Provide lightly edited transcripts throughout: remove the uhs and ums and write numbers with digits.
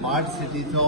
Smart सिटीचो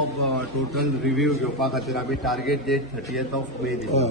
total review घेवपा खातीर आमी target date 30th of May दिला.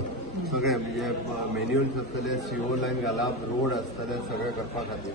सगळे म्हणजे मॅन्युअल्स आसतले, CO लायन घालप, रोड आसतले, सगळे करपा खातीर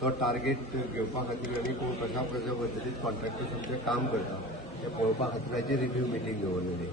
तो टार्गेट घेवपा खातीर आनी कोण कशा पद्दतीन कॉन्ट्रॅक्टर्स आमचे काम करता ते पळोवपा खातीर रिव्ह्यू मिटींग दवरलेली.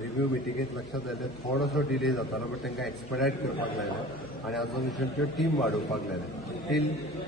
रिव्ह्यू मिटिंगेंत लक्षात आयलें थोडोसो डिले जातालो बट तांकां एक्सपेडायट करपाक लायलें आनी आजून टीम वाडोवपाक लायलें. टील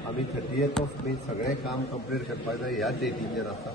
आमी 30th ऑफ मे सगळें काम कंप्लीट करपाक जाय ह्या डेटीचेर आसा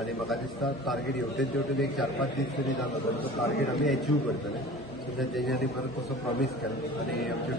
आनी म्हाका दिसता टार्गेट हेवटेन एक 4-5 दीस तरी जाता तो टार्गेट आमी अचीव करतले. सो तेंच्यांनी परत तसो प्रॉमीस केला आनी आमचे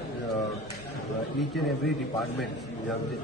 ईच एंड एवरी डिपार्टमेंट म्हणजे आमचे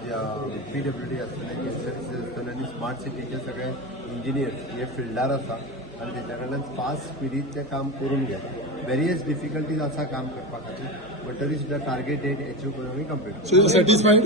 PWD आसतले, सर्विसीस आसतले आनी स्मार्ट सिटीचे सगळे इंजिनियर्स हे फिल्डार आसा आनी तेच्या कारणान फास्ट स्पिडीत ते काम करून घेता. वेरियस डिफिकल्टीज आसा काम करपा खातीर बट तरी सुद्दां टार्गेट डेट अचीव करून आमी कंप्लीट. सो सॅटिस्फाईड?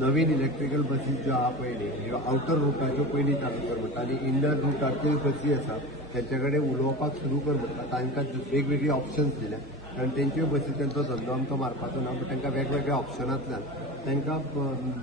नवीन इलेक्ट्रिकल बसीस ज्यो आहा पळय न्ही ह्यो आउटर रुटाच्यो पयलीं चालू कर म्हणटा आनी इनर रुटाच्यो बसी आसा तेंचे कडेन उलोवपाक सुरू कर म्हणटा. तांकां वेगवेगळी ऑप्शन्स दिल्या कारण तेंच्यो बसी तेंचो धंदो आमकां मारपाचो ना बट तांकां वेगवेगळ्या ऑप्शनांतल्यान तांकां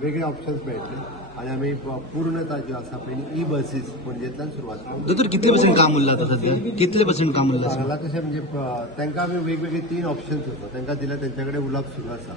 वेगळे ऑप्शन्स मेळटले आनी आमी पूर्णता ज्यो आसा पयलीं ई बसीस पणजेंतल्यान सुरवात केली. दोतोर कितले पर्सेंट काम उरला आता सध्या? कितले पर्सेंट काम उरला? सांगला तशें म्हणजे तांकां आमी वेगवेगळे 3 ऑप्शन्स आसा तांकां दिल्या तेंचे कडेन उलोवप सुरू आसा.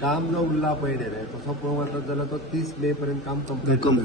काम जो उरला पळय न्ही तसो पळोवंक वचत जाल्यार तो 30 मे पर्यंत काम कंप्लीट करता.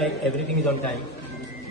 Like everything is on time.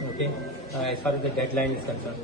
Okay, as far as the deadline is concerned,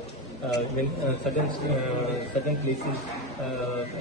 when certain places,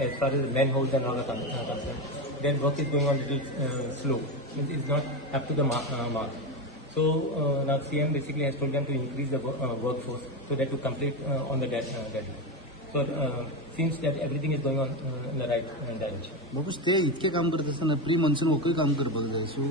as far as manholes and all are concerned, then work is going on a little slow. It's not up to the mark. So now CM basically has told them to increase the workforce so that to complete on the deadline. So seems that everything is going on in the right direction. बाबूस ते इतके काम करत असताना pre monsoon वर्कही काम करपाक जाय. So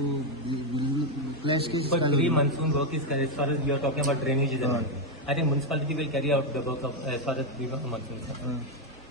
clash case But pre-monsoon work is, as far as you are talking about drainage is concerned, I think municipality will carry out the work of as far as pre-monsoon is concerned.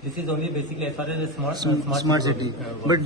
This is only basically as far as a smart city. But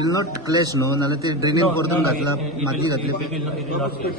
will not clash, no? नाले ते drainage परतून घातला, माती घातली. It will not clash.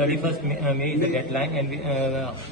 31st May is the deadline, and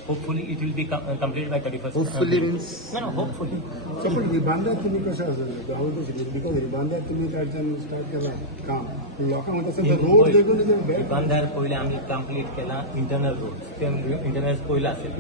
hopefully it will be completed by 31st. Hopefully means No, hopefully. So पण रिबांधात तुम्ही कसं असेल आउट सिटी बिकॉज रिबांधात तुम्ही त्याच्यानं स्टार्ट केला काम लोकांना तसं रोड देखून रिबांधार पहिले आम्ही कंप्लीट केला इंटरनल रोड ते इंटरनल पयला असेल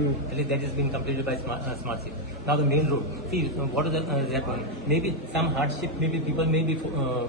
that is been completed by smart city. Now the main road see what is that one may be some hardship may be people may be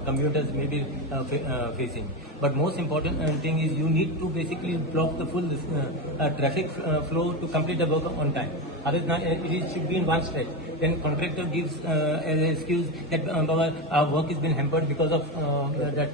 commuters may be facing but most important thing is you need to basically block the full traffic flow to complete the work on time. Otherwise it should be in one stretch. Then contractor gives as an excuse that our work has been hampered because of the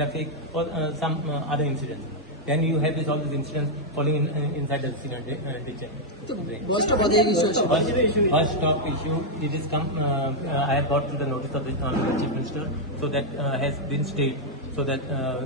traffic or some other incidents. Then you have all these incidents falling inside the ditch. first of all First stop issue, it is come. I have got to the notice of the Chief Minister, so that has been stayed. So that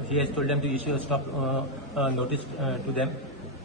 he has told them to issue a stop notice to them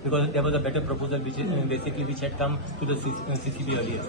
because there was a better proposal which is basically which had come to the CCB earlier.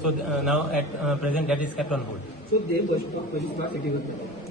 So now at present that is kept on hold. So they was smart city करतात.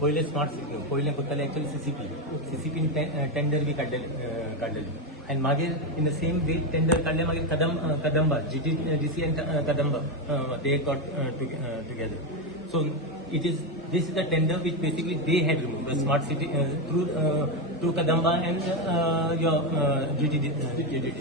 पहिले smart city पहिले करताले actually CCP tender B काढलेली आणि मागीर in the same way tender काढले मागीर Kadamba GTDC and Kadamba they got together. So this is the tender which basically they had removed the smart city through Kadamba and your GTDC.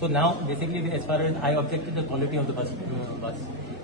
So now basically as far as I objected the quality of the bus.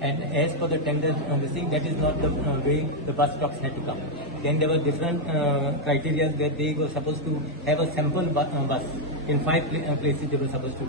And as for the tender, the thing that is not the way the bus stops had to come. Then there were different criteria where they were supposed to have a sample bus in 5 places they were supposed to.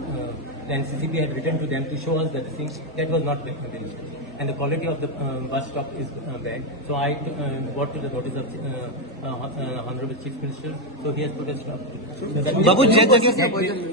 Then CCP had written to them to show us that the things that was not been and the quality of the bus stop is bad. So I got to the notice of Honorable Chief Minister. So he has put a stop. So Babu J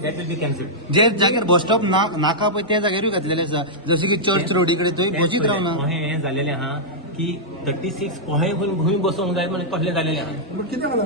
that will be cancelled. जे जाग्यार bus stop नाका पळय त्या जाग्यारूय घातलेले आसा जशें की church रोडी कडेन थंय बसीत रावना. हे झालेले आहा की 36 कोहे खंय बसोंक जाय म्हण कसले झालेले आहा. पण किती वेळा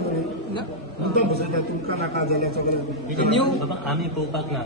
मुद्दाम बसयता तुमकां नाका जाल्यार सगळें न्यू बाबा आमी पळोवपाक ना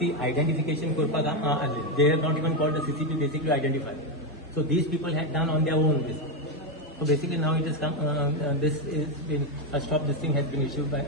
ती आयडेंटिफिकेशन करपाक आसले they have not even called the CCP basically identify. So these people had done on their own. So basically now it has come, this is been a stop, this thing has been issued by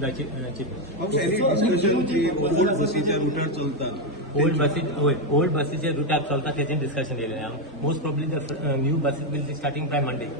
the chief. Any discussion की old बसीच्या रुटार चलता? Old बसीच्या रुटार चलता त्याचे discussion केलेले. Most probably the new buses will be starting by Monday.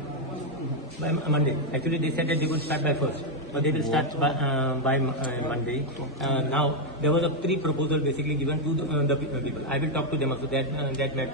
By Monday. Actually, they said that they would start by first, but they will start by Monday. Now there was a pre-proposal basically given to the people. I will talk to them also. That met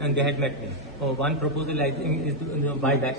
and they had met me. One proposal I think is to buyback.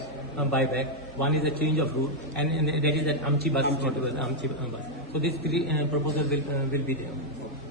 One is a change of route, and that is an Amchi bus. Amchi bus. So these three proposals will be there.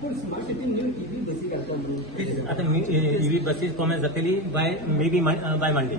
पण smart city new EV basic आता आता EV buses promised जातली by maybe by Monday. By Monday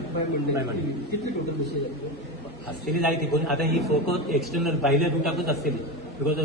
By Monday. कितली total buses आहेत आसतली जायती पूण आता ही फोकस एक्सटर्नल भायल्या रुटाकूच आसतली बिकॉज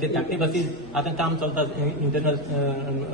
ते धाकटे बसीस आता काम चलता internal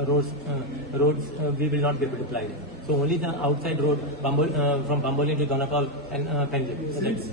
roads we will not be able to fly so only the outside road from Bambolim to Dona Paula and Panjim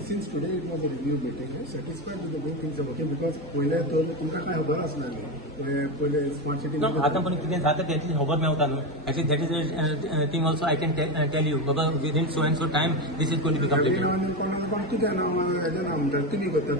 Since today it was a review meeting, satisfied with the way things are working because पहिले तर तुमकां काय खबर आसनाली पहिले smart city No, आता पण कितें जाता त्याची खबर मेवता न्हू actually that is thing also I can tell you बाबा within so and so time this is going to be completed कोणाला तुझ्या नावान हेजें नाव म्हणटात तुम्ही करता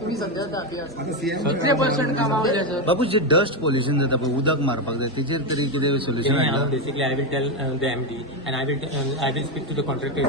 तुम्ही सध्या तापी आसा आता सीएम कितले पर्सेंट कामावले सर बाबू जे डस्ट पोल्युशन जाता पळय उदक मारपाक जाय तेचेर तरी कितें सोल्युशन हाडला Basically, I will tell the MD and I will speak to the contractor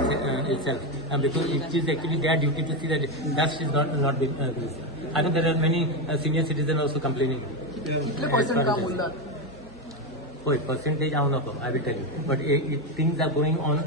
itself because it is actually their duty to see that dust is not being released. I think there are many senior citizens also complaining. कितले percent काम Urla Wait, percentage I don't know. I will tell you. But things are going on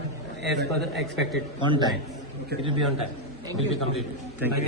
as per the expected On time. It will be on time. It will be completed. Thank you.